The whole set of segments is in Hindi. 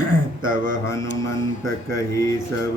तब हनुमंत कही सब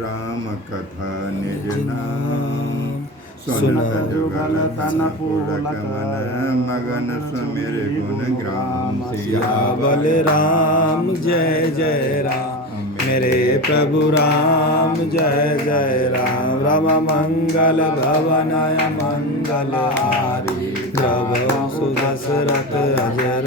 राम कथा निज नाम। सुनत जुगल तन पुलक मन मगन सुमिर गुण ग्राम। सियावर राम जय जय राम मेरे प्रभु राम जय जय राम। राम मंगल भवनय मंगल हारी द्रव सुदशरथ अजर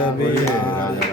बिहारी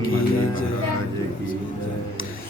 की जय।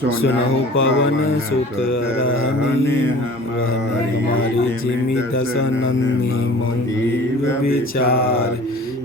सुनहु पवन सुत रहनी हमारी जिमि दसनंदनी मंगल विचार।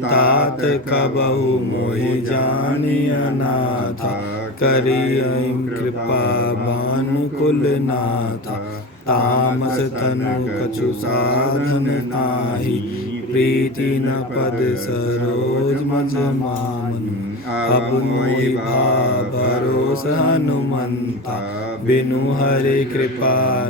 तात कबहु मोहि जानिय नाथा करियम कृपा भानुकुल नाथा। तामस तनु कछु साधन नाही प्रीति न पद सरोज मज मामन। अब मोहि भाव भरोसा हनुमंता बिनु हरि कृपा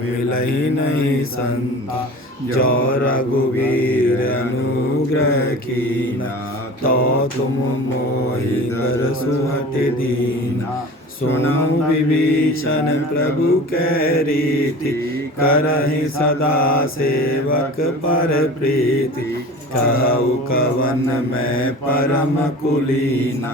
मिलहि नहीं संता। जो रघुवीर अनुग्रह कीना तो तुम मोहि दरसु हट दीना। सुनहु विभीषण प्रभु कै रीति करहि सदा सेवक पर प्रीति। कहु कवन मैं परम कुलीना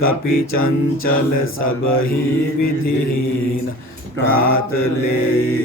कपि चंचल सबहि विधिहीन। प्रात ले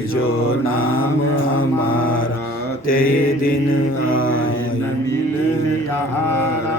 जो नाम हमारा ते दिन आए न मिले आहारा।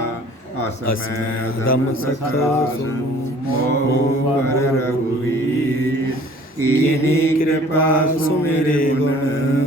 असमय दम सख मोह रघुवीर कीनी कृपा सुमिरे गुण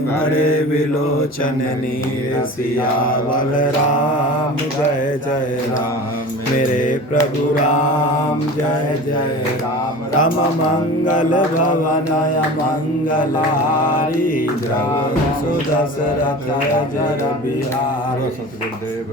भरे विलोचन नीर। सियावर राम जय जय राम मेरे प्रभु राम जय जय राम। राम मंगल भवनय मंगल हारी द्रव सुदशरथ अजर बिहारी। सतगुरुदेव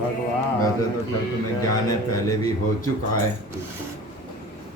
भगवान। वैसे तो शब्द में ज्ञान है पहले भी हो चुका है,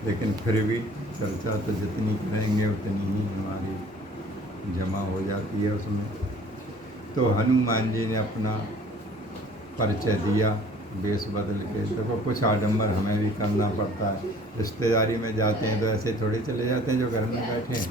लेकिन फिर भी चर्चा तो जितनी करेंगे उतनी ही हमारी जमा हो जाती है उसमें। तो हनुमान जी ने अपना परिचय दिया वेश बदल के। देखो कुछ आडंबर हमें भी करना पड़ता है। रिश्तेदारी में जाते हैं तो ऐसे थोड़े चले जाते हैं जो घर में बैठे हैं।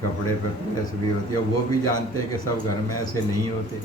कपड़े पर प्रेस भी होती है, वो भी जानते हैं कि सब घर में ऐसे नहीं होते,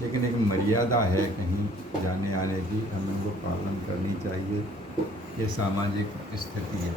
लेकिन एक मर्यादा है कहीं जाने आने की, हमें वो पालन करनी चाहिए। ये सामाजिक स्थिति है।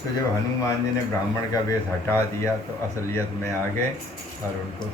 तो जब हनुमान जी ने ब्राह्मण का वेश हटा दिया तो असलियत में आ गए और उनको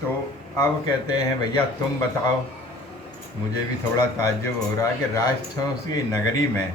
तो अब कहते हैं भैया तुम बताओ, मुझे भी थोड़ा ताज्जुब हो रहा है कि राक्षसों की नगरी में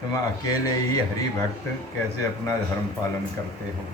तुम अकेले ही हरि भक्त कैसे अपना धर्म पालन करते हो।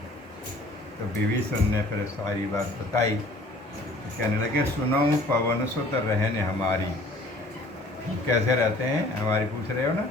तो विभीषण ने फिर सारी बात बताई। तो कहने लगे सुनो पवन सुत रहने हमारी। कैसे रहते हैं हमारी पूछ रहे हो ना।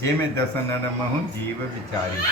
जे में दसन महु जीव विचारी।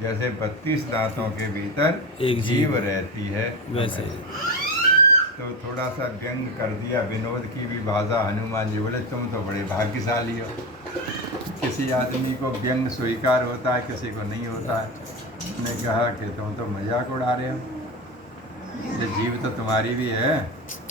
जैसे 32 दांतों के भीतर एक जीव रहती है वैसे। तो थोड़ा सा व्यंग कर दिया, विनोद की भी भाषा। हनुमान जी बोले तुम तो बड़े भाग्यशाली हो। किसी आदमी को व्यंग स्वीकार होता है, किसी को नहीं होता है। उसने कहा कि तुम तो मजाक उड़ा रहे हो, ये जीव तो तुम्हारी भी है,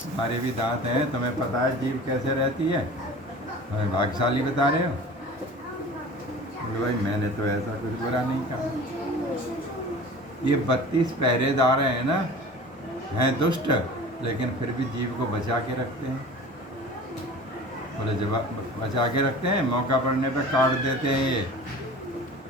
तुम्हारे भी दांत हैं, तुम्हें पता है जीव कैसे रहती है, तुम्हें भाग्यशाली बता रहे हो। बोले भाई मैंने तो ऐसा कुछ बुरा नहीं कहा। ये 32 पहरेदार हैं ना, हैं दुष्ट, लेकिन फिर भी जीव को बचा के रखते हैं। बोले जब बचा के रखते हैं, मौका पड़ने पर काट देते हैं। ये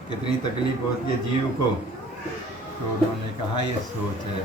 कितनी तकलीफ होती है जीव को। तो उन्होंने कहा ये सोच है।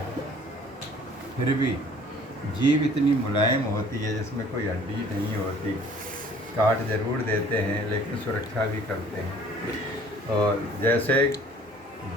फिर भी जीव इतनी मुलायम होती है जिसमें कोई हड्डी नहीं होती। काट जरूर देते हैं लेकिन सुरक्षा भी करते हैं। और जैसे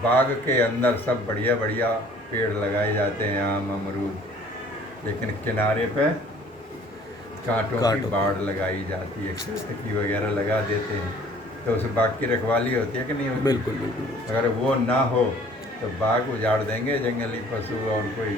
बाग के अंदर सब बढ़िया बढ़िया पेड़ लगाए जाते हैं, आम अमरूद, लेकिन किनारे पे कांटों की बाड़ लगाई जाती है, खिड़की वगैरह लगा देते हैं। तो उस बाग की रखवाली होती है कि नहीं होती? बिल्कुल बिल्कुल। अगर वो ना हो तो बाग उजाड़ देंगे जंगली पशु और कोई।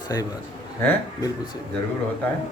सही बात है, बिल्कुल सही। ज़रूर होता है।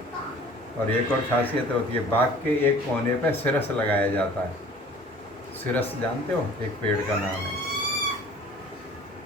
और एक और खासियत होती है, बाग के एक कोने पे सिरस लगाया जाता है। सिरस जानते हो, एक पेड़ का नाम है।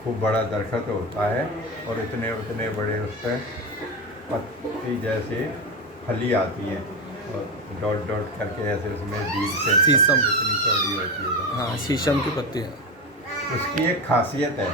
खूब बड़ा दरख्त होता है और इतने उतने बड़े उस पर पत्ती जैसे फली आती है। और डॉट डॉट करके ऐसे उसमें बीज से शीशम। इतनी चौड़ी होती है। हाँ, शीशम की पत्तियाँ। उसकी एक खासियत है,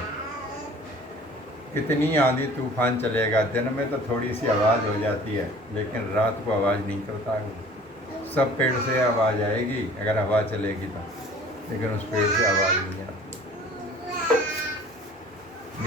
कितनी आंधी तूफान चलेगा, दिन में तो थोड़ी सी आवाज़ हो जाती है, लेकिन रात को आवाज़ नहीं करता है वो। सब पेड़ से आवाज़ आएगी अगर हवा चलेगी तो, लेकिन उस पेड़ से आवाज़ नहीं आती।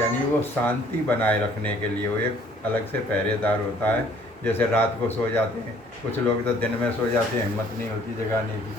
यानी वो शांति बनाए रखने के लिए वो एक अलग से पहरेदार होता है। जैसे रात को सो जाते हैं कुछ लोग, तो दिन में सो जाते हैं, हिम्मत नहीं होती जगाने की,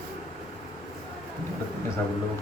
डरते हैं सब लोग।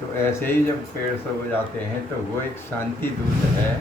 तो ऐसे ही जब पेड़ सो जाते हैं तो वो एक शांति दूत है,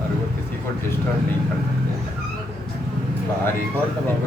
और वो किसी को डिस्टर्ब नहीं करने देता, बाहरी किसी को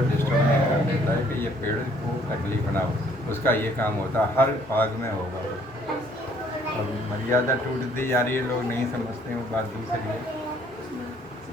डिस्टर्ब नहीं करने देता है कि ये पेड़ को तकलीफ ना हो। उसका ये काम होता है, हर भाग में होगा। अब मर्यादा टूटती जा रही है, लोग नहीं समझते हैं, वो बात दूसरी है।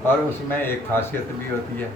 और उसमें एक खासियत भी होती है,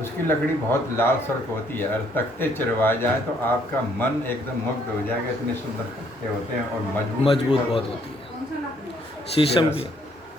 उसकी लकड़ी बहुत लाल सड़क होती है, और तख्ते चिरवाए जाए तो आपका मन एकदम मुग्ध हो जाएगा, इतने सुंदर तख्ते होते हैं, और मजबूत बहुत होती है। शीशम की,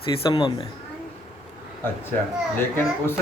शीशम में। अच्छा, लेकिन उस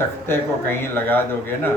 तख्ते को कहीं लगा दोगे ना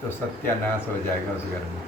तो सत्यानाश हो जाएगा उस घर में।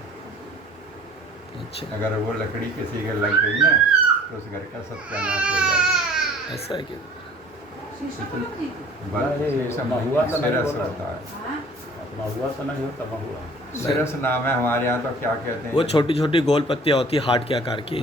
अच्छा, अगर वो लकड़ी किसी के लग गई ना तो उस घर का सत्यानाश हो जाएगा। ऐसा है क्या? महुआ तो नहीं सिरस बोला। होता है, महुआ तो नहीं होता, महुआ सिरस नाम है हमारे यहाँ। तो क्या कहते हैं, वो छोटी छोटी गोल पत्तियाँ होती है, हार्ट के आकार की।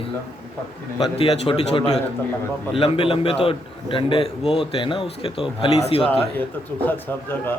पत्तियाँ छोटी छोटी होती हैं, लंबे लंबे तो डंडे वो होते हैं ना उसके, तो फली सी अच्छा, होती है। ये तो चूहा सब जगह।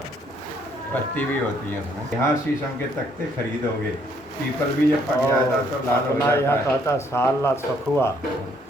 पत्ती भी होती है उसमें। यहाँ शीशम के तख्ते खरीदोगे, पीपल भी जब पक जाता है तो लाल हो अपना यहाँ जाता है। कहता है साल सखुआ,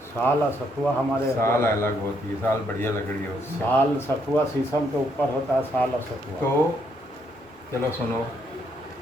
साल सखुआ हमारे साल अलग होती है, साल बढ़िया लकड़ी होती है। साल सखुआ शीशम के ऊपर होता है, साल सखुआ। तो चलो सुनो,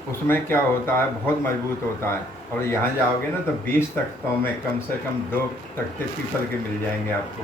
उसमें क्या होता है, बहुत मजबूत होता है। और यहाँ जाओगे ना तो 20 तख्तों में कम से कम 2 तख्ते पीपल के मिल जाएंगे आपको।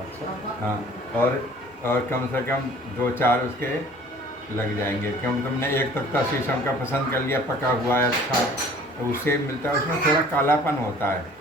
अच्छा, हाँ, और कम से कम 2-4 उसके लग जाएंगे, क्योंकि तुमने एक तख्ता शीशम का पसंद कर लिया, पका हुआ है अच्छा, तो उससे मिलता है, उसमें थोड़ा कालापन होता है।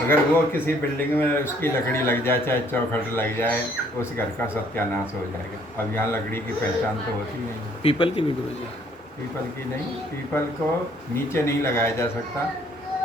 अगर वो किसी बिल्डिंग में उसकी लकड़ी लग जाए, चाहे चौखट लग जाए, उस घर का सत्यानाश हो जाएगा। अब यहाँ लकड़ी की पहचान तो होती नहीं है। पीपल की भी गुरुजी? पीपल की नहीं, पीपल को नीचे नहीं लगाया जा सकता,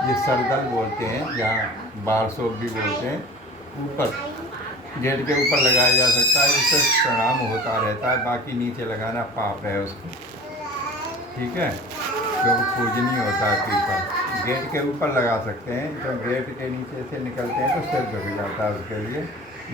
ये सरदल बोलते हैं, जहाँ बारसों भी बोलते हैं, ऊपर गेट के ऊपर लगाया जा सकता है, उससे प्रणाम होता रहता है। बाकी नीचे लगाना पाप है उसको, ठीक है, क्योंकि पूजनीय होता है पीपल। गेट के ऊपर लगा सकते हैं, तो गेट के नीचे से निकलते हैं तो सिर झुक जाता है उसके लिए।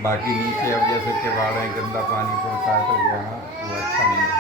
बाकी नीचे अब जैसे किवाड़ है, गंदा पानी पड़ता है, तो वहाँ वो अच्छा नहीं है।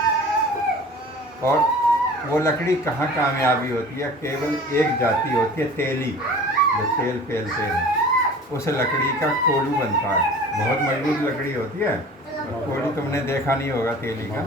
और वो लकड़ी कहाँ कामयाबी होती है, केवल एक जाति होती है, तेली, जो तेल पेलते हैं, उस लकड़ी का कोलू बनता है। बहुत मजबूत लकड़ी होती है। कोलू तुमने देखा नहीं होगा तेली का,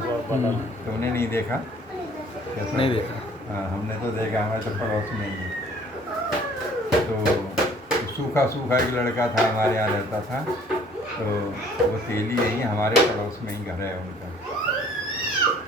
तुमने नहीं देखा? कैसा? नहीं देखा। हाँ, हमने तो देखा, हमारे तो पड़ोस में ही है। तो सूखा सूखा एक लड़का था, हमारे यहाँ रहता था, तो वो तेली यही हमारे पड़ोस में ही घर है उनका।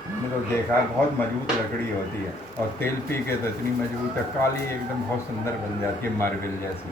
हमने तो देखा, बहुत मजबूत लकड़ी होती है, और तेल पी के तो इतनी मजबूत है, काली एकदम बहुत सुंदर बन जाती है, मार्बल जैसी।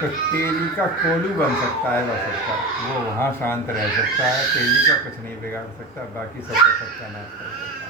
तो तेली का कोलू बन सकता है बस उसका, वो वहाँ शांत रह सकता है, तेली का कुछ नहीं बिगाड़ सकता, बाकी सबका सत्यानाश कर सकता है।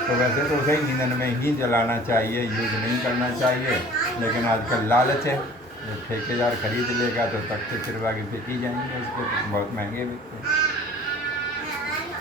तो वैसे तो उसे ईंधन में ही जलाना चाहिए, यूज नहीं करना चाहिए, लेकिन आजकल लालच है, जब ठेकेदार खरीद लेगा तो तख्ते चिरवा के बिकी जाएंगे उसके, तो बहुत महंगे बिकते हैं।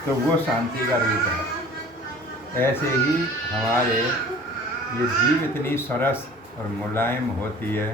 तो वो शांति का रूप है। ऐसे ही हमारे ये जीव इतनी सरस और मुलायम होती है,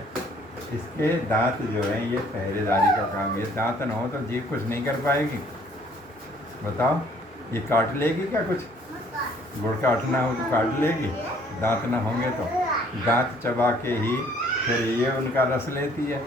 इसके दांत जो हैं ये पहरेदारी का काम। ये दांत ना हो तो जीव कुछ नहीं कर पाएगी। बताओ, ये काट लेगी क्या? कुछ गुड़ काटना हो तो काट लेगी, दांत ना होंगे तो दांत चबा के ही फिर ये उनका रस लेती है।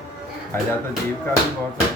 फायदा तो जीव का भी बहुत है,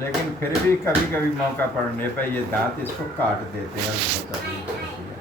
लेकिन फिर भी कभी कभी मौका पड़ने पर ये दांत इसको काट देते हैं, बहुत तकलीफ होती है।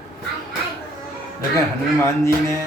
लेकिन हनुमान जी ने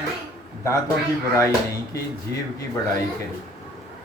दांतों की बुराई नहीं की, जीव की बढ़ाई करी।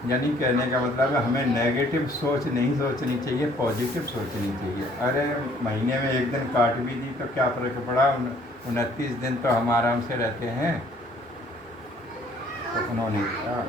यानी कहने का मतलब है, हमें नेगेटिव सोच नहीं सोचनी चाहिए, पॉजिटिव सोचनी चाहिए। अरे महीने में एक दिन काट भी दी तो क्या फर्क पड़ा, 29 दिन तो हम आराम से रहते हैं। तो उन्होंने कहा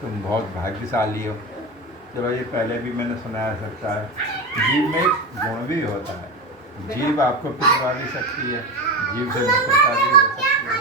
तुम बहुत भाग्यशाली हो। चलो, ये पहले भी मैंने सुनाया सकता है। जीभ में एक गुण भी होता है, जीभ आपको पिटवा भी सकती है, जीभ से मित्रता भी हो सकती है।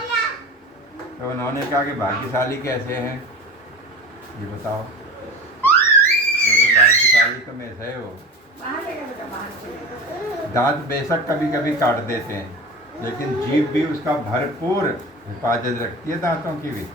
तो उन्होंने कहा कि भाग्यशाली कैसे हैं, ये बताओ। तो भाग्यशाली तुम ऐसे हो, दांत बेशक कभी कभी काट देते हैं, लेकिन जीभ भी उसका भरपूर हिफाजत रखती है, दांतों की भी।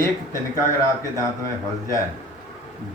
एक तिनका अगर आपके दांत में फंस जाए,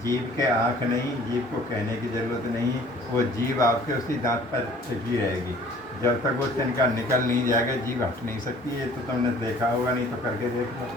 जीभ के आँख नहीं, जीभ को कहने की ज़रूरत नहीं, वो जीभ आपके उसी दांत पर टिकी रहेगी। जब तक वो तिनका निकल नहीं जाएगा, जीभ हट नहीं सकती है। तो तुमने देखा होगा, नहीं तो करके देख लो।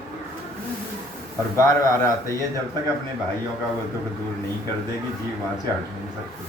और बार बार आती है, जब तक अपने भाइयों का वो दुख दूर नहीं कर देगी, जीभ वहाँ से हट नहीं सकती।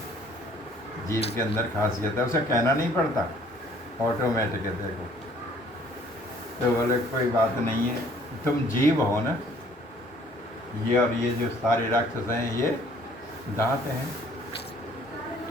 जीभ के अंदर खासियत है, उसे कहना नहीं पड़ता, ऑटोमेटिक है। देखो तो बोले कोई बात नहीं है, तुम जीभ हो ना, ये और ये जो सारे राक्षस हैं ये दांत हैं।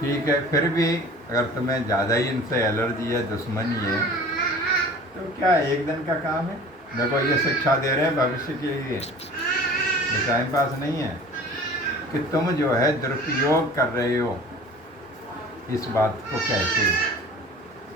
ठीक है, फिर भी अगर तुम्हें ज़्यादा ही इनसे एलर्जी है, दुश्मनी है, तो क्या एक दिन का काम है। देखो ये शिक्षा दे रहे हैं भविष्य के लिए, ये टाइम पास नहीं है कि तुम जो है दुरुपयोग कर रहे हो इस बात को। कैसे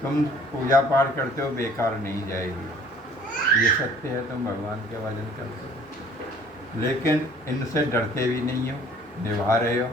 तुम पूजा पाठ करते हो, बेकार नहीं जाएगी, ये सत्य है। तुम भगवान के भजन करते हो, लेकिन इनसे डरते भी नहीं हो, निभा रहे हो,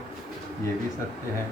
ये भी सत्य है।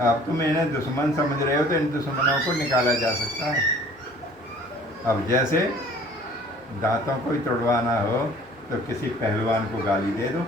अब तुम इन्हें दुश्मन समझ रहे हो, तो इन दुश्मनों को निकाला जा सकता है। अब जैसे दांतों को ही तोड़वाना हो, तो किसी पहलवान को गाली दे दो,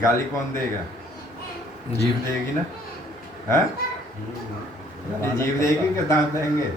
गाली कौन देगा? जीभ देगी ना, है? जीभ देगी कि दांत देंगे?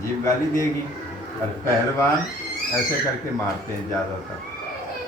जीभ गाली देगी। और पहलवान ऐसे करके मारते हैं ज़्यादातर,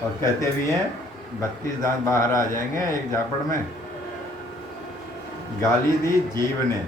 और कहते भी हैं 32 दांत बाहर आ जाएंगे एक झापड़ में। गाली दी जीभ ने,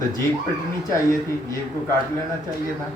तो जीभ पिटनी चाहिए थी, जीभ को काट लेना चाहिए था,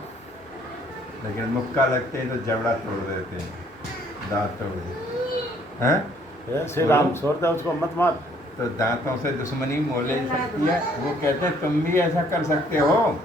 लेकिन मुक्का लगते हैं तो जबड़ा तोड़ देते हैं, दांत तोड़ देते हैं। श्री राम छोड़ दे उसको, मत मार। तो दांतों से दुश्मनी मोल ले सकती है। वो कहते हैं तुम भी ऐसा कर सकते हो।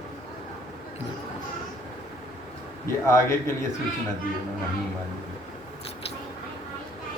ये आगे के लिए सूचना दी उन्होंने, हनुमान जी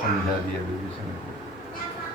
समझा दिया विभीषण को।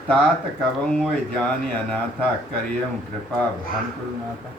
तात कवं जान अनाथा करियम कृपा भान कुरुनाथा।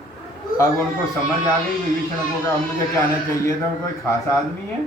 अब उनको समझ आ गई विभीषण को, अब मुझे कहना चाहिए था कोई खास आदमी है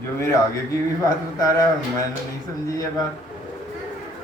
जो मेरे आगे की भी बात बता रहा है, और मैंने नहीं समझी ये बात।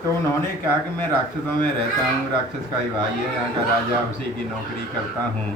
तो उन्होंने कहा कि मैं राक्षसों में रहता हूँ, राक्षस का ही भाई है, यहाँ का राजा, उसी की नौकरी करता हूँ,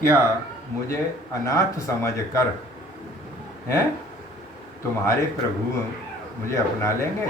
क्या मुझे अनाथ समझ कर हैं तुम्हारे प्रभु मुझे अपना लेंगे?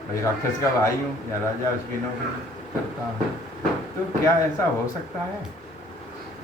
भाई राक्षस का भाई हूँ या राजा, उसकी नौकरी करता हूँ, तो क्या ऐसा हो सकता है?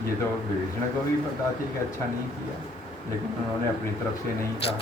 ये तो विभीषण को भी पता थी कि अच्छा नहीं किया, लेकिन उन्होंने अपनी तरफ से नहीं कहा।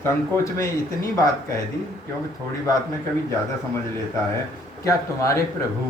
संकोच में इतनी बात कह दी, क्योंकि थोड़ी बात में कभी ज़्यादा समझ लेता है। क्या तुम्हारे प्रभु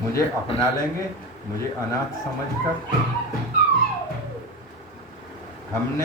मुझे अपना लेंगे, मुझे अनाथ समझकर? हमने,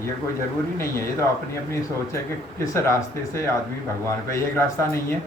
ये कोई ज़रूरी नहीं है, ये तो अपनी अपनी सोच है कि किस रास्ते से आदमी भगवान को, एक रास्ता नहीं है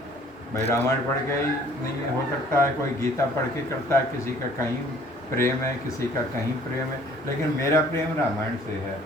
भाई। रामायण पढ़ के ही नहीं हो सकता है, कोई गीता पढ़ के करता है, किसी का कहीं प्रेम है, किसी का कहीं प्रेम है, लेकिन मेरा प्रेम रामायण से है।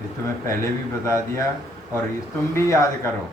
ये तुम्हें पहले भी बता दिया, और ये तुम भी याद करो।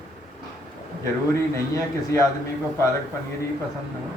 ज़रूरी नहीं है किसी आदमी को पालक पनीर ही पसंद हो,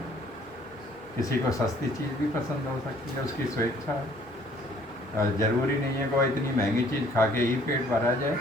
किसी को सस्ती चीज़ भी पसंद हो सकती है, उसकी स्वेच्छा है। ज़रूरी नहीं है कोई इतनी महंगी चीज़ खा के ही पेट भरा जाए,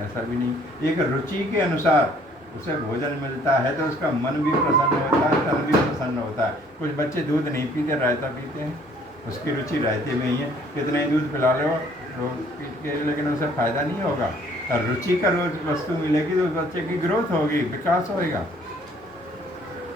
ऐसा भी नहीं। एक रुचि के अनुसार उसे भोजन मिलता है तो उसका मन भी प्रसन्न होता है, तन भी प्रसन्न होता है। कुछ बच्चे दूध नहीं पीते, रायता पीते हैं, उसकी रुचि रायते में ही है। कितना ही दूध पिला लो रोज पी के, लेकिन उसे फ़ायदा नहीं होगा। और रुचि का रोज वस्तु मिलेगी तो उस बच्चे की ग्रोथ होगी, विकास होएगा।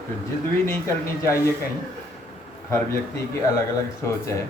तो जिद भी नहीं करनी चाहिए कहीं, हर व्यक्ति की अलग अलग सोच है।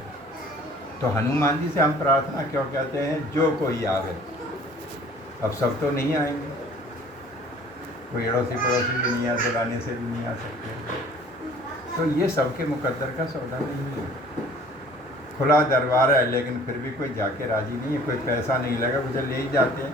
तो हनुमान जी से हम प्रार्थना क्यों कहते हैं, जो कोई आवे। अब सब तो नहीं आएंगे, कोई अड़ोसी पड़ोसी भी नहीं आ, बुलाने से भी नहीं आ सकते। तो ये सबके मुकद्दर का सौदा नहीं है। खुला दरबार है, लेकिन फिर भी कोई जाके राजी नहीं है, कोई पैसा नहीं लगा, मुझे ले ही जाते हैं।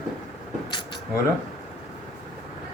बोलो,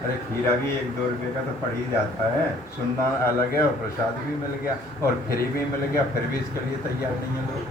अरे खीरा भी 1-2 रुपये का तो पड़ ही जाता है, सुनना अलग है, और प्रसाद भी मिल गया और फ्री भी मिल गया, फिर भी इसके लिए तैयार नहीं है लोग।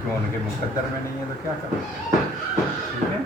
जो उनके मुकद्दर में नहीं है तो क्या करें। ठीक है।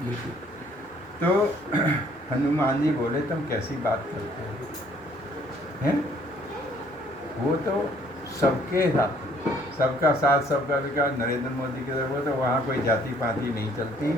बिल्कुल। तो हनुमान जी बोले तुम कैसी बात करते हो, हैं? वो तो सबके साथ, सबका साथ सबका विकास, नरेंद्र मोदी की तरफ, वो तो वहाँ कोई जाति पाति नहीं चलती,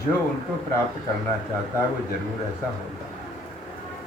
जो उनको प्राप्त करना चाहता है वो जरूर ऐसा होगा।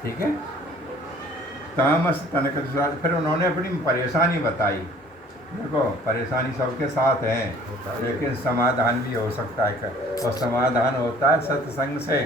ठीक है। तामस तनक साथ, फिर उन्होंने अपनी परेशानी बताई। देखो परेशानी सबके साथ है, लेकिन समाधान भी हो सकता है, और समाधान होता है सत्संग से।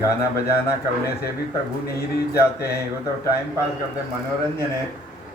गाना बजाना करने से भी प्रभु नहीं रीझ जाते हैं, वो तो टाइम पास करते हैं, मनोरंजन है।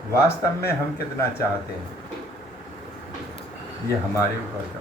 वास्तव में हम कितना चाहते हैं ये हमारे ऊपर का।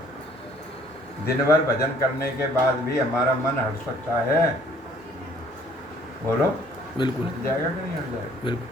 दिन भर भजन करने के बाद भी हमारा मन हट सकता है, बोलो बिल्कुल हट जाएगा कि नहीं हट जाएगा। बिल्कुल।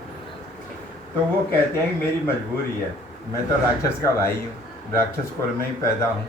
तो वो कहते हैं कि मेरी मजबूरी है, मैं तो राक्षस का भाई हूँ, राक्षस कुल में ही पैदा हूँ,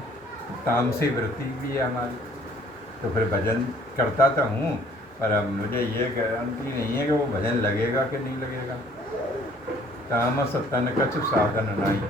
तामसी वृत्ति भी है हमारी, तो फिर भजन करता तो हूँ, पर अब मुझे ये गारंटी नहीं है कि वो भजन लगेगा कि नहीं लगेगा। तामस तन कछु साधन नहीं,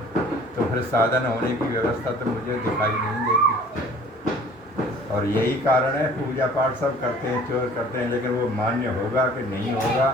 तो फिर साधन होने की व्यवस्था तो मुझे दिखाई नहीं देती। और यही कारण है पूजा पाठ सब करते हैं, चोर करते हैं, लेकिन वो मान्य होगा कि नहीं होगा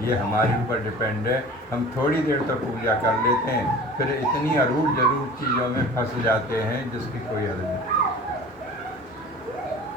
ये हमारे ऊपर डिपेंड है। हम थोड़ी देर तो पूजा कर लेते हैं, फिर इतनी अरूढ़ जरूर चीज़ों में फंस जाते हैं जिसकी कोई हद नहीं।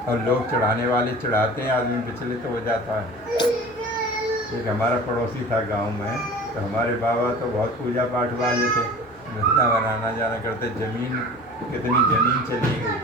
और लोग चढ़ाने वाले चढ़ाते हैं, आदमी विचलित हो जाता है। एक हमारा पड़ोसी था गांव में, तो हमारे बाबा तो बहुत पूजा पाठ वाले थे, घटना बनाना जाना करते। ज़मीन कितनी ज़मीन चली गई,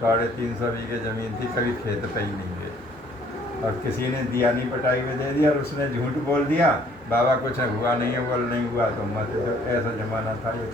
350 बीघे ज़मीन थी, कभी खेत पे ही नहीं गए। और किसी ने दिया नहीं पटाई में दे दिया, और उसने झूठ बोल दिया, बाबा कुछ हुआ नहीं है, बोल नहीं हुआ तो मत। तो ऐसा ज़माना था ये।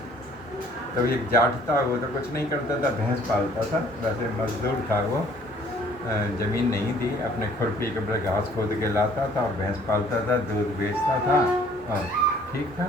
तो एक जाट था, वो तो कुछ नहीं करता था, भैंस पालता था, वैसे मजदूर था वो, ज़मीन नहीं थी, अपने खुरपी के बड़े घास खोद के लाता था और भैंस पालता था, दूध बेचता था और ठीक था।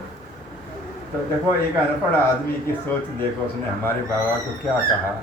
तो देखो एक अनपढ़ आदमी की सोच देखो, उसने हमारे बाबा को क्या कहा,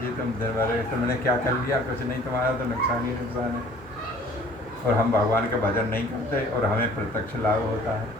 जी तुम तुमने क्या कर लिया, कुछ नहीं, तुम्हारा तो नुकसान ही नुकसान है, और हम भगवान का भजन नहीं करते और हमें प्रत्यक्ष लाभ होता है।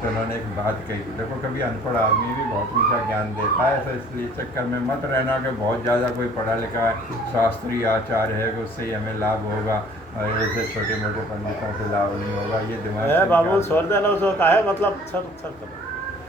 तो उन्होंने एक बात कही, देखो कभी अनपढ़ आदमी भी बहुत ऊँचा ज्ञान देता है, ऐसा इसलिए चक्कर में मत रहना कि बहुत ज़्यादा कोई पढ़ा लिखा है, शास्त्रीय आचार्य है कि उससे ही हमें लाभ होगा, और ऐसे छोटे मोटे पंडितों से लाभ नहीं होगा, ये दिमाग से बाबू निकाल छोड़ देना उसको, का है मतलब सर सर करो।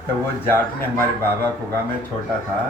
तो वो जाट ने हमारे बाबा को कहा, मैं छोटा था,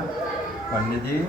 पंडित जी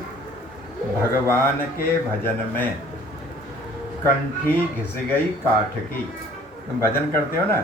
भगवान के भजन में कंठी घिस गई काठ की। तुम भजन करते हो ना,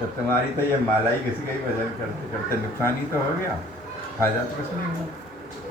तो तुम्हारी तो ये माला ही घिस गई, भजन करते करते नुकसान ही तो हो गया, फायदा तो कुछ नहीं हुआ।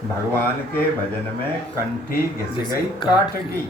भगवान के भजन में कंठी घिस गई काठ की।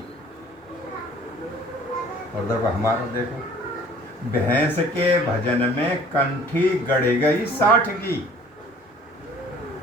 और देखो हमारा देखो, भैंस के भजन में कंठी गड़ गई 60 की।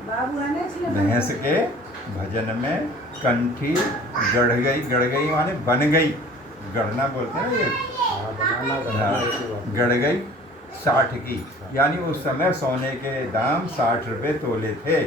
भैंस के भजन में कंठी गड़ गई माने बन गई, गढ़ना बोलते हैं ना ये, हाँ, बनाना एक ही बात। गड़ गई 60 की, यानी उस समय सोने के दाम 60 रुपये तोले थे।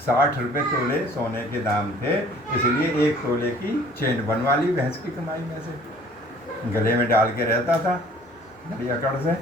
60 रुपये तोले सोने के दाम थे, इसलिए एक तोले की चेन बनवा ली भैंस की कमाई में से, गले में डाल के रहता था बड़ी अकड़ से।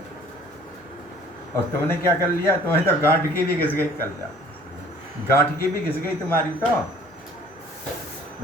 और तुमने क्या कर लिया, तुम्हें तो गांठ की भी घिस गई, कल जा गांठ की भी घिस गई तुम्हारी। तो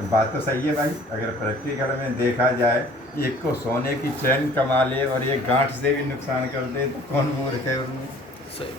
बात तो सही है भाई, अगर प्रैक्टिकल में देखा जाए, एक को सोने की चैन कमा ले और एक गांठ से भी नुकसान कर दे, तो कौन मूर्ख है उनमें, सही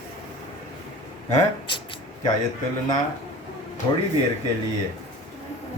है क्या? ये तुलना थोड़ी देर के लिए,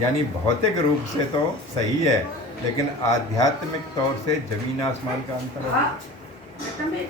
यानी भौतिक रूप से तो सही है, लेकिन आध्यात्मिक तौर से जमीन आसमान का अंतर है।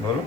बोलो।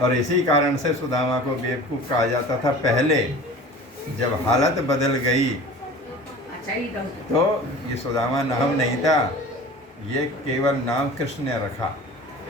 और इसी कारण से सुदामा को बेवकूफ़ कहा जाता था पहले। जब हालत बदल गई तो ये सुदामा नाम नहीं था, ये केवल नाम कृष्ण ने रखा।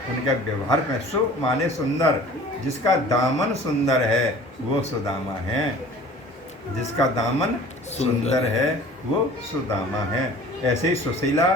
उनका व्यवहार में सु माने सुंदर, जिसका दामन सुंदर है वो सुदामा है, जिसका दामन सुंदर है वो सुदामा है। ऐसे ही सुशीला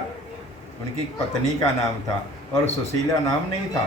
उनकी पत्नी का नाम था, और सुशीला नाम नहीं था।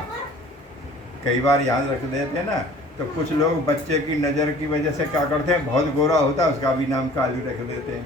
कई बार याद रख देते ना, तो कुछ लोग बच्चे की नज़र की वजह से क्या करते हैं, बहुत गोरा होता है उसका भी नाम कालू रख देते हैं।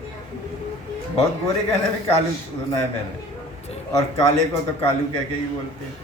बहुत गोरे कहने में कालू सुना है मैंने, और काले को तो कालू कह के ही बोलते हैं।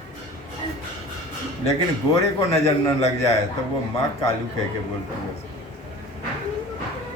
लेकिन गोरे को नज़र न लग जाए तो वो माँ कालू कह के बोलती है।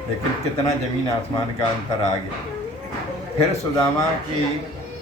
लेकिन कितना ज़मीन आसमान का अंतर आ गया। फिर सुदामा की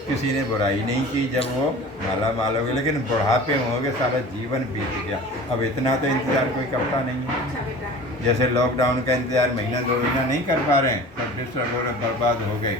किसी ने बुराई नहीं की जब वो माला माल हो गए, लेकिन बुढ़ापे में हो गए, सारा जीवन बीत गया। अब इतना तो इंतज़ार कोई करता नहीं है। जैसे लॉकडाउन का इंतज़ार महीना 2 महीना नहीं कर पा रहे हैं, सब डिस्ट्रक्ट बर्बाद हो गए।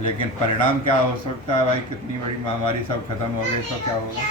लेकिन परिणाम क्या हो सकता है भाई, कितनी बड़ी महामारी सब खत्म हो गई तो क्या होगा।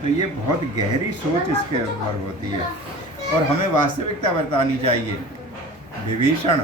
तो ये बहुत गहरी सोच इसके ऊपर होती है और हमें वास्तविकता बतानी चाहिए। विभीषण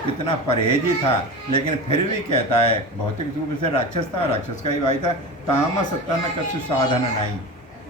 कितना परहेजी था, लेकिन फिर भी कहता है भौतिक रूप से राक्षस था, राक्षस का ही भाई था। तामस तन कछु साधन नहीं,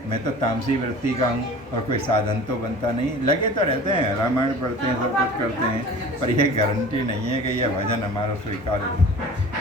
मैं तो तामसी वृत्ति का हूँ और कोई साधन तो बनता नहीं। लगे तो रहते हैं, रामायण पढ़ते हैं, सब कुछ करते हैं, पर यह गारंटी नहीं है कि यह भजन हमारा स्वीकार हो।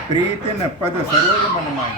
प्रीति न पद सरोज मन माई,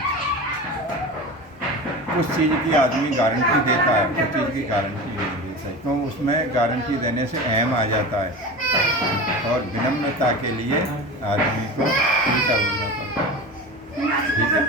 उस चीज़ की आदमी गारंटी देता है, उस चीज़ की गारंटी नहीं देता है, तो उसमें गारंटी देने से अहम आ जाता है और विनम्रता के लिए आदमी को उल्टा बोलना पड़ता है। ठीक है,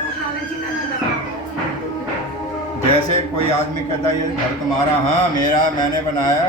जैसे कोई आदमी कहता है ये घर तुम्हारा, हाँ मेरा, मैंने बनाया,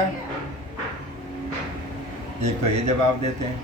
एक तो ये जवाब देते हैं।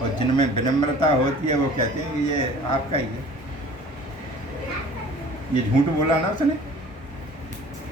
और जिनमें विनम्रता होती है वो कहते हैं कि ये आपका ही है। ये झूठ बोला ना उसने,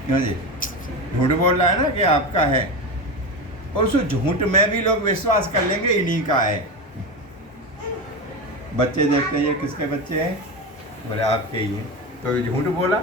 क्यों जी, झूठ बोल रहा है ना कि आपका है, और उस झूठ में भी लोग विश्वास कर लेंगे इन्हीं का है। बच्चे देखते हैं ये किसके बच्चे हैं, बोले आपके ही हैं, तो ये झूठ बोला,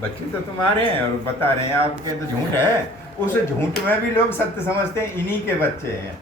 बच्चे तो तुम्हारे हैं और बता रहे हैं आपके, तो झूठ है। उस झूठ में भी लोग सत्य समझते हैं इन्हीं के बच्चे हैं।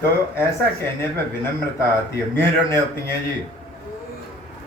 तो ऐसा कहने पे विनम्रता आती है। मेहरबानी होती हैं जी,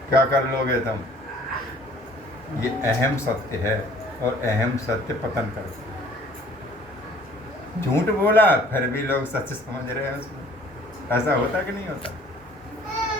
क्या कर लोगे तुम, ये अहम सत्य है और अहम सत्य पतन करता है। झूठ बोला फिर भी लोग सच समझ रहे हैं उसमें, ऐसा होता कि नहीं होता।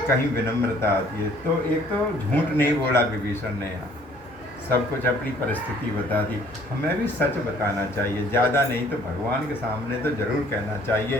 कहीं विनम्रता आती है। तो एक तो झूठ नहीं बोला विभीषण ने, यहाँ सब कुछ अपनी परिस्थिति बता दी। हमें भी सच बताना चाहिए, ज़्यादा नहीं तो भगवान के सामने तो ज़रूर कहना चाहिए।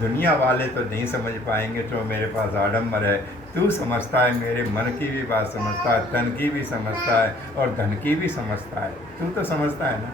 दुनिया वाले तो नहीं समझ पाएंगे, तो मेरे पास आडम्बर है, तू समझता है, मेरे मन की भी बात समझता है, तन की भी समझता है और धन की भी समझता है, तू तो समझता है ना।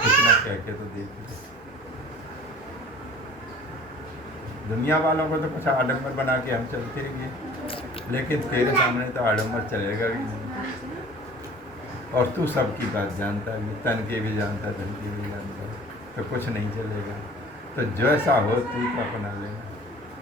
इतना कह के तो देख, दुनिया वालों को तो कुछ आडम्बर बना के हम चलते रहेंगे, लेकिन तेरे सामने तो आडम्बर चलेगा भी नहीं। और तू सबकी बात जानता है, तन की भी जानता है, धन की भी जानता है, तो कुछ नहीं चलेगा। तो जैसा हो तू तो अपना लेना।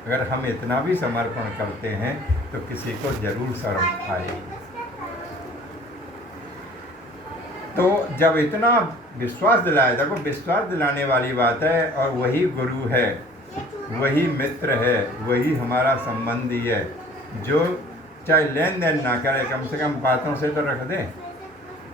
अगर हम इतना भी समर्पण करते हैं तो किसी को जरूर शर्म आएगी। तो जब इतना विश्वास दिलाया, देखो विश्वास दिलाने वाली बात है, और वही गुरु है, वही मित्र है, वही हमारा संबंधी है, जो चाहे लेन देन ना करे, कम से कम बातों से तो रख दे।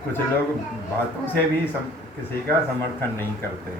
कुछ लोग बातों से भी किसी का समर्थन नहीं करते,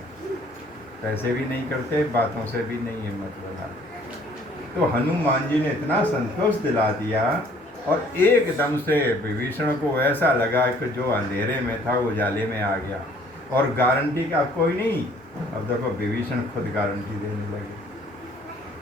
पैसे भी नहीं करते, बातों से भी नहीं हिम्मत लगाते। तो हनुमान जी ने इतना संतोष दिला दिया और एकदम से विभीषण को ऐसा लगा कि जो अंधेरे में था वो उजाले में आ गया। और गारंटी का कोई नहीं, अब देखो विभीषण खुद गारंटी देने लगे।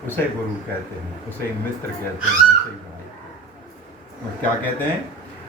उसे गुरु कहते हैं, उसे मित्र कहते हैं, उसे भाई कहते हैं। और क्या कहते हैं,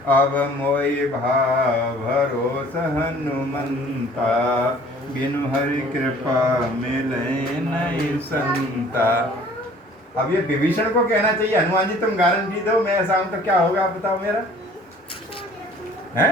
अब मोई भाव भरोस हनुमंता, बिनु हरि कृपा मिले नहीं संता। अब ये विभीषण को कहना चाहिए, हनुमान जी तुम गारंटी दो, मैं ऐसा हूं तो क्या होगा आप बताओ मेरा, है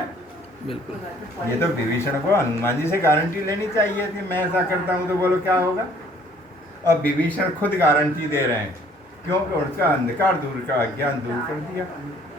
बिल्कुल। ये तो विभीषण को हनुमान जी से गारंटी लेनी चाहिए थी, मैं ऐसा करता हूं तो बोलो क्या होगा। अब विभीषण खुद गारंटी दे रहे हैं, क्योंकि उनका अंधकार दूर का, अज्ञान दूर कर दिया।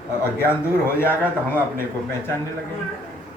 और अज्ञान दूर हो जाएगा तो हम अपने को पहचानने लगेंगे।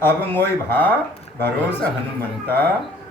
अब मोई भाव भरोसा हनुमंता,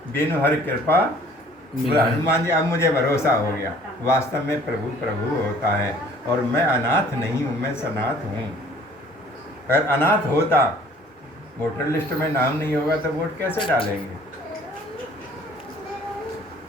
बिनु हरि कृपा। हनुमान जी अब मुझे भरोसा हो गया, वास्तव में प्रभु प्रभु होता है और मैं अनाथ नहीं हूँ, मैं सनाथ हूँ। अगर अनाथ होता, वोटर लिस्ट में नाम नहीं होगा तो वोट कैसे डालेंगे।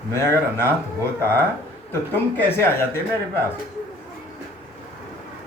मैं अगर अनाथ होता तो तुम कैसे आ जाते मेरे पास।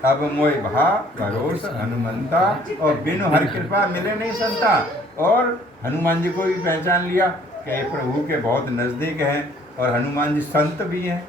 अब मोय भा भरोस हनुमंता, और बिनु हर कृपा मिले नहीं संता। और हनुमान जी को भी पहचान लिया कि प्रभु के बहुत नज़दीक हैं और हनुमान जी संत भी हैं।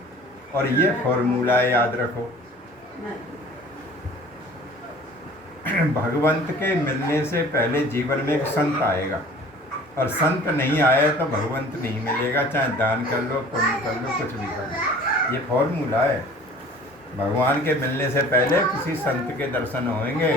और ये फॉर्मूला याद रखो, भगवंत के मिलने से पहले जीवन में एक संत आएगा, और संत नहीं आए तो भगवंत नहीं मिलेगा, चाहे दान कर लो, पुण्य कर लो, कुछ भी कर लो। ये फॉर्मूला है। भगवान के मिलने से पहले किसी संत के दर्शन होंगे,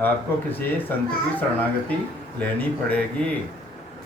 आपको किसी संत की शरणागति लेनी पड़ेगी।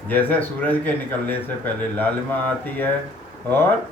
जैसे सूरज के निकलने से पहले लालिमा आती है, और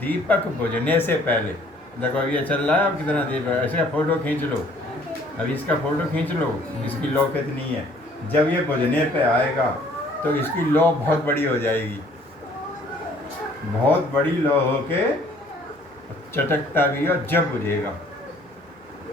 दीपक बुझने से पहले, देखो अब ये चल रहा है, अब कितना दीपक, ऐसे फ़ोटो खींच लो, अभी इसका फ़ोटो खींच लो, इसकी लौ कितनी है। जब ये बुझने पे आएगा तो इसकी लौ बहुत बड़ी हो जाएगी, बहुत बड़ी लौ होके चटकता भी और जब बुझेगा।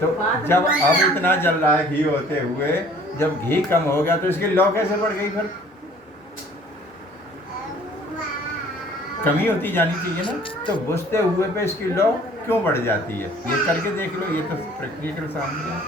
तो जब अब इतना जल रहा है घी होते हुए, जब घी कम हो गया तो इसकी लौ कैसे बढ़ गई? फिर कमी होती जानी चाहिए ना। तो बुझते हुए पे इसकी लौ क्यों बढ़ जाती है? ये करके देख लो, ये तो प्रैक्टिकल सामने है।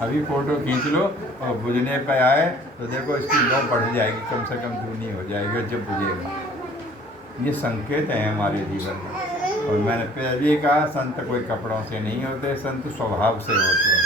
अभी फ़ोटो खींच लो और बुझने पे आए तो देखो इसकी लौ बढ़ जाएगी, कम से कम दूनी हो जाएगी जब बुझेगा। ये संकेत हैं हमारे जीवन में। और मैंने पहले कहा, संत कोई कपड़ों से नहीं होते, संत स्वभाव से होते हैं।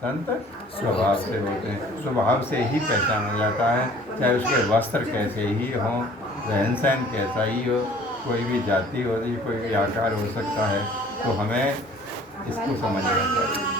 संत स्वभाव से होते हैं, स्वभाव से ही पहचाना जाता है, चाहे उसके वस्त्र कैसे ही हों, रहन सहन कैसा ही हो, कोई भी जाति हो, कोई भी आकार हो सकता है। तो हमें इसको समझना चाहिए।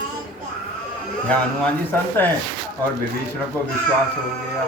यहाँ हनुमान जी संत हैं और विभीषण को विश्वास हो गया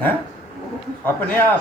है अपने आप।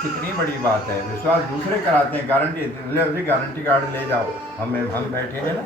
कितनी बड़ी बात है। विश्वास दूसरे कराते हैं, गारंटी ले, उसी गारंटी कार्ड ले जाओ, हम बैठे हैं ना,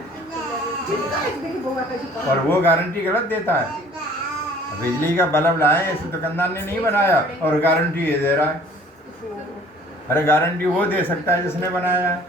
और वो गारंटी गलत देता है। बिजली का बल्ब लाए, इस दुकानदार ने नहीं बनाया और गारंटी ये दे रहा है। अरे गारंटी वो दे सकता है जिसने बनाया है,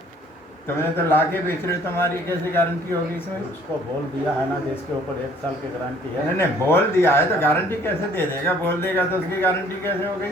तुमने तो लाके बेच रहे हो, तुम्हारी कैसे गारंटी होगी इसमें? उसको बोल दिया है ना जिसके ऊपर 1 साल की गारंटी है। नहीं, बोल दिया है तो गारंटी कैसे दे देगा? बोल देगा तो उसकी गारंटी कैसे हो गई?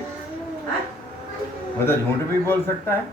वो तो झूठ भी बोल सकता है।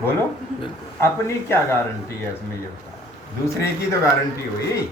बोलो, अपनी क्या गारंटी है इसमें? ये बताओ, दूसरे की तो गारंटी हुई,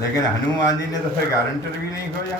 लेकिन हनुमान जी ने तो फिर गारंटर भी नहीं खोया।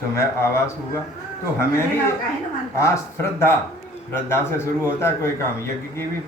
सुमय आवास हुआ। तो हमें भी आज श्रद्धा से शुरू होता है कोई काम। यज्ञ की भी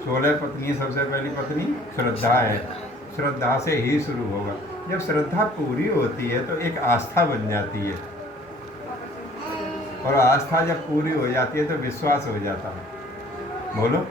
16 पत्नी, सबसे पहली पत्नी श्रद्धा है, श्रद्धा से ही शुरू होगा। जब श्रद्धा पूरी होती है तो एक आस्था बन जाती है, और आस्था जब पूरी हो जाती है तो विश्वास हो जाता है। बोलो,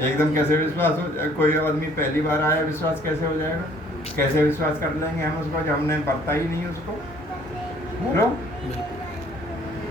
एकदम कैसे विश्वास हो जाए? कोई आदमी पहली बार आया, विश्वास कैसे हो जाएगा? कैसे विश्वास कर लेंगे हम उसको जब हमने पता ही नहीं उसको? बोलो,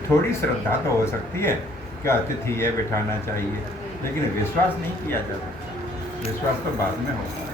थोड़ी श्रद्धा तो हो सकती है कि अतिथि है, बिठाना चाहिए, लेकिन विश्वास नहीं किया जा सकता। विश्वास तो बाद में होता है।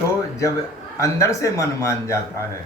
तो जब अंदर से मन मान जाता है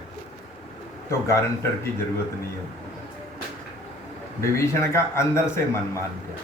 तो गारंटर की जरूरत नहीं होती। विभीषण का अंदर से मन मान गया,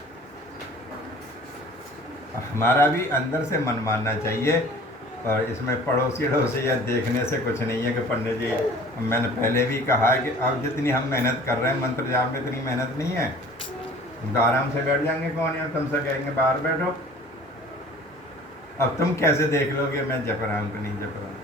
हमारा भी अंदर से मन मानना चाहिए। और इसमें पड़ोसी अड़ोसी या देखने से कुछ नहीं है कि पंडित जी, मैंने पहले भी कहा है कि अब जितनी हम मेहनत कर रहे हैं मंत्र जाप में, इतनी मेहनत नहीं है। हम तो आराम से बैठ जाएंगे, कौन है तुमसे कहेंगे बाहर बैठो। अब तुम कैसे देख लोगे मैं जप रहा हूँ कि नहीं जप रहा हूँ?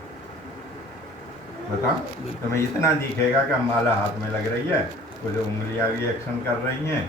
बताओ, तुम्हें इतना दिखेगा कि माला हाथ में लग रही है, कुछ उंगलियाँ भी एक्शन कर रही हैं,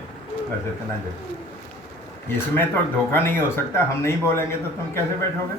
बस इतना जब। इसमें तो धोखा नहीं हो सकता। हम नहीं बोलेंगे तो तुम कैसे बैठोगे?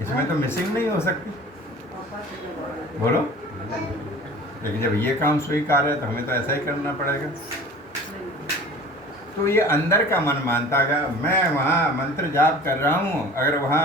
इसमें तो मिसिंग नहीं हो सकती। बोलो, लेकिन जब ये काम स्वीकार है तो हमें तो ऐसा ही करना पड़ेगा। तो ये अंदर का मन मानता है, मैं वहाँ मंत्र जाप कर रहा हूँ, अगर वहाँ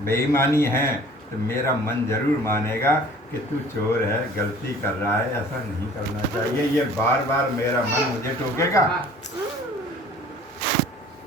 बेईमानी है तो मेरा मन जरूर मानेगा कि तू चोर है, गलती कर रहा है, ऐसा नहीं करना चाहिए। ये बार बार मेरा मन मुझे टोकेगा।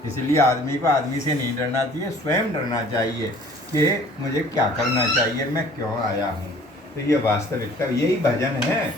इसलिए आदमी को आदमी से नहीं डरना चाहिए, स्वयं डरना चाहिए कि मुझे क्या करना चाहिए, मैं क्यों आया हूँ। तो ये वास्तविकता, यही भजन है।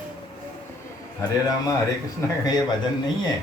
हरे रामा हरे कृष्णा का ये भजन नहीं है।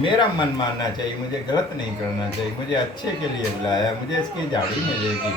मेरा मन मानना चाहिए, मुझे गलत नहीं करना चाहिए, मुझे अच्छे के लिए बुलाया, मुझे इसकी झाड़ी मिलेगी,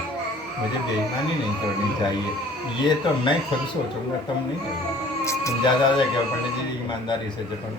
मुझे बेईमानी नहीं करनी चाहिए। ये तो मैं खुद सोचूंगा, तुम नहीं करोगे। तुम ज़्यादा क्या पंडित जी ईमानदारी से जपन,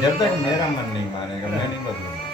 जब तक मेरा मन नहीं मानेगा मैं नहीं बदलूंगा।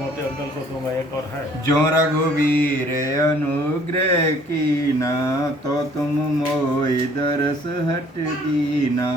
मोटे अंकल को दूंगा। एक और है, जो रघुवीर अनुग्रह कीना, तो तुम मोहि दरस हट दीना।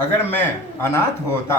अगर मैं अनाथ होता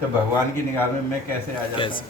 तो भगवान की निगाह में मैं कैसे आ जाता? कैसे?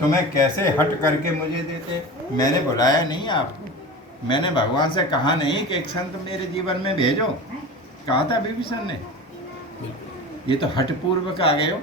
तुम्हें कैसे हट करके मुझे देते? मैंने बुलाया नहीं आपको, मैंने भगवान से कहा नहीं कि एक संत मेरे जीवन में भेजो, कहा था विभीषण ने। ये तो हठपूर्वक आ गए हो।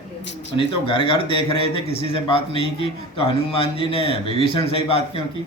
नहीं तो घर घर देख रहे थे, किसी से बात नहीं की, तो हनुमान जी ने विभीषण से ही बात क्यों की?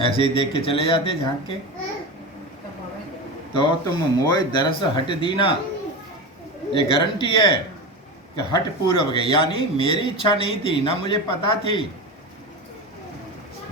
ऐसे ही देख के चले जाते झांक के। तो तुम मोह दरस हट दीना, ये गारंटी है कि हट पूर्वक है, यानी मेरी इच्छा नहीं थी ना, मुझे पता थी।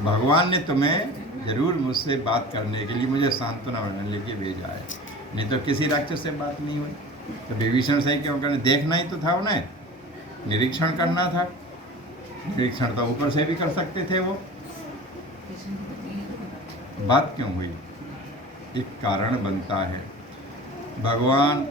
भगवान ने तुम्हें जरूर मुझसे बात करने के लिए, मुझे सांत्वना बनाने के लिए भेजा है, नहीं तो किसी राक्षस से बात नहीं हुई। तो विभीषण से क्यों करने? देखना ही तो था उन्हें, निरीक्षण करना था। निरीक्षण तो ऊपर से भी कर सकते थे वो। बात क्यों हुई? एक कारण बनता है। भगवान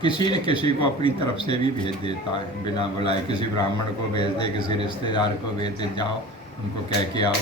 किसी न किसी को अपनी तरफ से भी भेज देता है बिना बुलाए। किसी ब्राह्मण को भेज दे, किसी रिश्तेदार को भेज दे, जाओ उनको कह के आओ,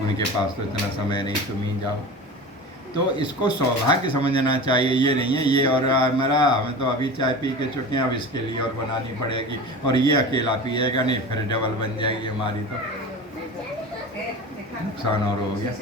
उनके पास तो इतना समय नहीं, तुम ही जाओ। तो इसको सौभाग्य समझना चाहिए, ये नहीं है ये और मेरा, हमें तो अभी चाय पी के चुके हैं, अब इसके लिए और बनानी पड़ेगी, और ये अकेला पिएगा नहीं, फिर डबल बन जाएगी हमारी, तो नुकसान और हो गया।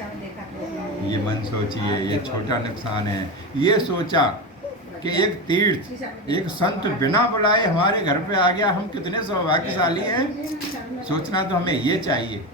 ये मन सोचिए, ये छोटा नुकसान है। ये सोचा कि एक तीर्थ, एक संत बिना बुलाए हमारे घर पे आ गया, हम कितने सौभाग्यशाली हैं। सोचना तो हमें ये चाहिए,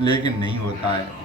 लेकिन नहीं होता है।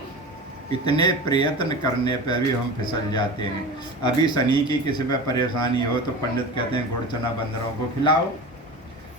इतने प्रयत्न करने पर भी हम फिसल जाते हैं। अभी शनि की किसी में परेशानी हो तो पंडित कहते हैं गुड़ चना बंदरों को खिलाओ,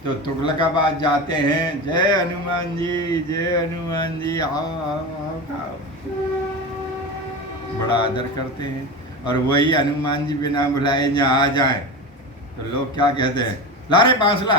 तो तुगलकाबाद जाते हैं, जय हनुमान जी, जय हनुमान जी, आओ आओ आओ आओ, बड़ा आदर करते हैं। और वही हनुमान जी बिना बुलाए जहाँ आ जाए तो लोग क्या कहते हैं, ला रे बांस ला,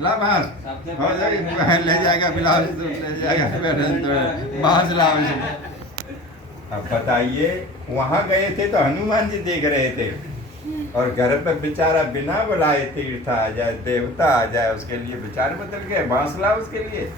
ला बांस, हो जाएगा, ले जाएगा बिलास, ले जाएगा बांस ला। अब बताइए, वहाँ गए थे तो हनुमान जी देख रहे थे, और घर पे बेचारा बिना बुलाए तीर्थ आ जाए, देवता आ जाए, उसके लिए विचार बदल गए, बांस ला उसके लिए।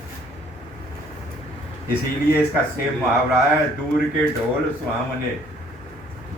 इसीलिए इसका सेम मुहावरा है, दूर के ढोल सुहावने।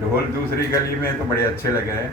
ढोल दूसरी गली में तो बड़े अच्छे लगे हैं,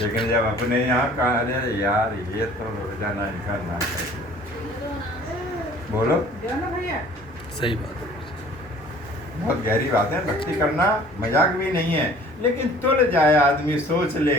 लेकिन जब अपने यहाँ कहा, अरे यार ये तो रोजाना इनका नाटक है। बोलो भैया, सही बात है। बहुत गहरी बात है। भक्ति करना मजाक भी नहीं है, लेकिन तुल जाए आदमी, सोच ले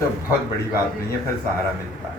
तो बहुत बड़ी बात नहीं है, फिर सहारा मिलता है।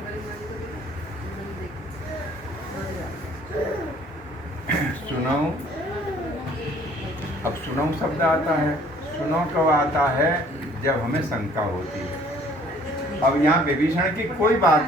सुनो, अब सुनो शब्द आता है। सुनो कब आता है? जब हमें शंका होती है। अब यहाँ विभीषण की कोई बात